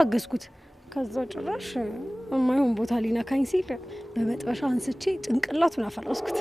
አገዝኩት። ከዛ ጭራሽ የማይሆን ቦታ ሊነካኝ ሲል በመጥበሻ አንስቼ ጭንቅላቱን አፈረስኩት።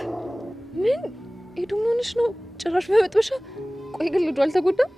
ምን ኤዱም ሆነሽ ነው? ጭራሽ በመጥበሻ? ቆይ ግን ልጁ አልተጎዳም?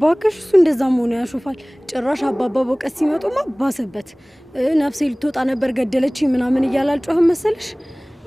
ባክሽ እሱ እንደዛም ሆነ ያሾፋል። ጭራሽ አባባ በቀስ ሲመጡማ ባሰበት። ነፍሴ ልትወጣ ነበር ገደለችኝ ምናምን እያላልጮህም መሰለሽ።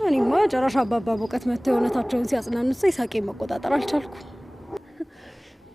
እኔማ ጭራሽ አባባ በቀት መተው የሆነታቸውን ሲያጽናኑት ሳቄ መቆጣጠር አልቻልኩ።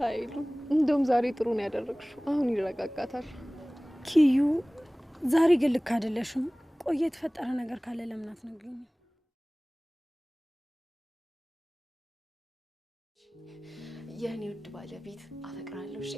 አይሉ እንደውም ዛሬ ጥሩ ነው ያደረግሽው። አሁን ይረጋጋታል። ኪዩ ዛሬ ግን ልክ አይደለሽም። ቆይ የተፈጠረ ነገር ካለ ለምን አትነግሪኝም? የኔ ውድ ባለቤት አፈቅራለሁ። እሺ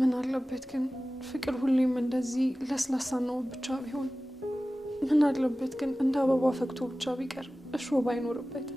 ምን አለበት ግን ፍቅር ሁሌም እንደዚህ ለስላሳ ነው ብቻ ቢሆን? ምን አለበት ግን እንደ አበባ ፈክቶ ብቻ ቢቀር እሾህ ባይኖርበት?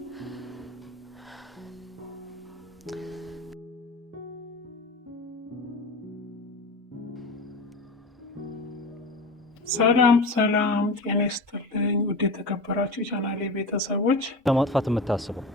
ሰላም ሰላም፣ ጤና ይስጥልኝ ውድ የተከበራችሁ የቻናሌ ቤተሰቦች። ለማጥፋት የምታስበው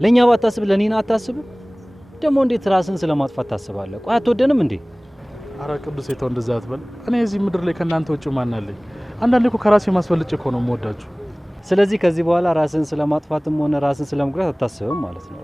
ለኛ ባታስብ ለኔና አታስብ። ደግሞ እንዴት ራስን ስለማጥፋት ታስባለህ? ቆይ አትወደንም እንዴ? አረ ቅዱስ የተው እንደዛ አትበል። እኔ እዚህ ምድር ላይ ከናንተ ውጭ ማን አለኝ? አንዳንዴ እኮ ከራሴ ማስፈልጭ እኮ ነው የምወዳችሁ። ስለዚህ ከዚህ በኋላ ራስን ስለማጥፋትም ሆነ ራስን ስለመጉዳት አታስብም ማለት ነው።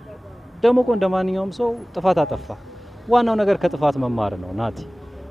ደግሞ እኮ እንደማንኛውም ሰው ጥፋት አጠፋ። ዋናው ነገር ከጥፋት መማር ነው ናቲ።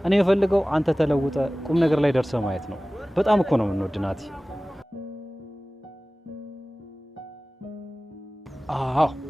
እኔ የፈልገው አንተ ተለውጠ ቁም ነገር ላይ ደርሰ ማየት ነው። በጣም እኮ ነው የምንወድ ናቲ።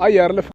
አያርለፍ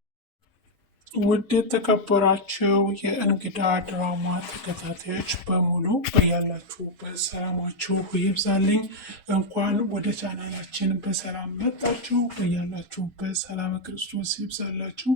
ውድ የተከበራችሁ የእንግዳ ድራማ ተከታታዮች በሙሉ በያላችሁበት ሰላማችሁ ይብዛልኝ። እንኳን ወደ ቻናላችን በሰላም መጣችሁ። በያላችሁበት ሰላም ክርስቶስ ይብዛላችሁ።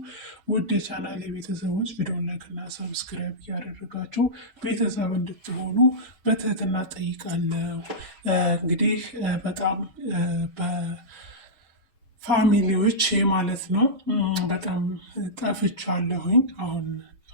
ውድ የቻናል የቤተሰቦች ቪዲዮን ላይክና ሰብስክራይብ እያደረጋችሁ ቤተሰብ እንድትሆኑ በትህትና ጠይቃለሁ። እንግዲህ በጣም ፋሚሊዎች ማለት ነው በጣም ጠፍቻለሁኝ። አሁን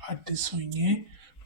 አዲስ ሆኜ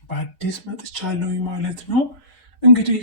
በአዲስ መጥቻለሁኝ ማለት ነው። እንግዲህ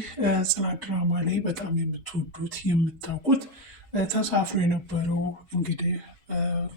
ጽናት ድራማ ላይ በጣም የምትወዱት የምታውቁት ተሳፍሮ የነበረው እንግዲህ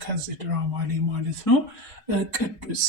ከዚህ ድራማ ላይ ማለት ነው ቅዱስ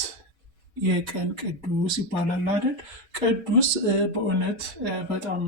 የቀን ቅዱስ ይባላል አይደል? ቅዱስ በእውነት በጣም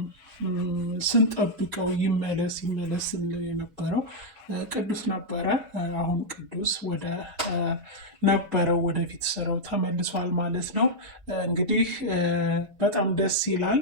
ስንጠብቀው ይመለስ የነበረው ቅዱስ ነበረ። አሁን ቅዱስ ወደ ነበረው ወደፊት ስራው ተመልሷል ማለት ነው። እንግዲህ በጣም ደስ ይላል።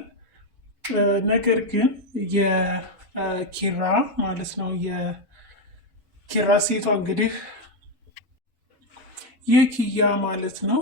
ነገር ግን የኪራ ማለት ነው የኪራ ሴቷ እንግዲህ የኪያ ማለት ነው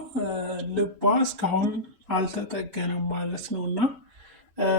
ልቧ እስካሁን አልተጠገነም ማለት ነው። እና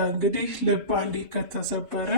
እንግዲህ ልብ አንዴ ከተሰበረ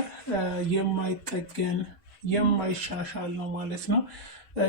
የማይጠገን የማይሻሻል ነው ማለት ነው።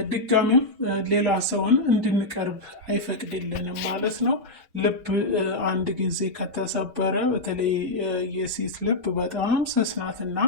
ድጋሚም ሌላ ሰውን እንድንቀርብ አይፈቅድልንም ማለት ነው። ልብ አንድ ጊዜ ከተሰበረ በተለይ የሴት ልብ በጣም ስስ ናትና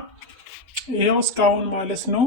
ያው እስካሁን ማለት ነው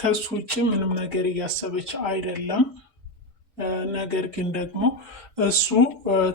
ከሱ ውጭ ምንም ነገር እያሰበች አይደለም። ነገር ግን ደግሞ እሱ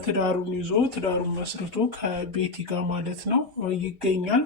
ትዳሩን ይዞ ትዳሩን መስርቶ ከቤቲ ጋር ማለት ነው ይገኛል።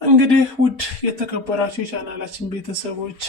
እንግዲህ ውድ የተከበራችሁ የቻናላችን ቤተሰቦች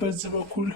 በዚህ በኩል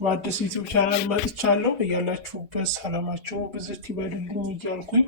በአዲስ ዩቲዩብ ቻናል መጥቻለሁ። እያላችሁበት ሰላማችሁ ብዝት ይበልልኝ እያልኩኝ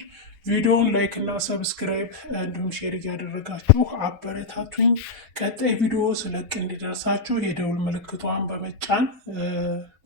ቪዲዮውን ላይክ እና ሰብስክራይብ እንዲሁም ሼር እያደረጋችሁ አበረታቱኝ። ቀጣይ ቪዲዮ ስለቅ እንዲደርሳችሁ የደውል ምልክቷን በመጫን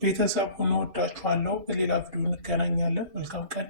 ቤተሰብ ሆኖ ወዳችኋለሁ። በሌላ ቪዲዮ እንገናኛለን። መልካም ቀን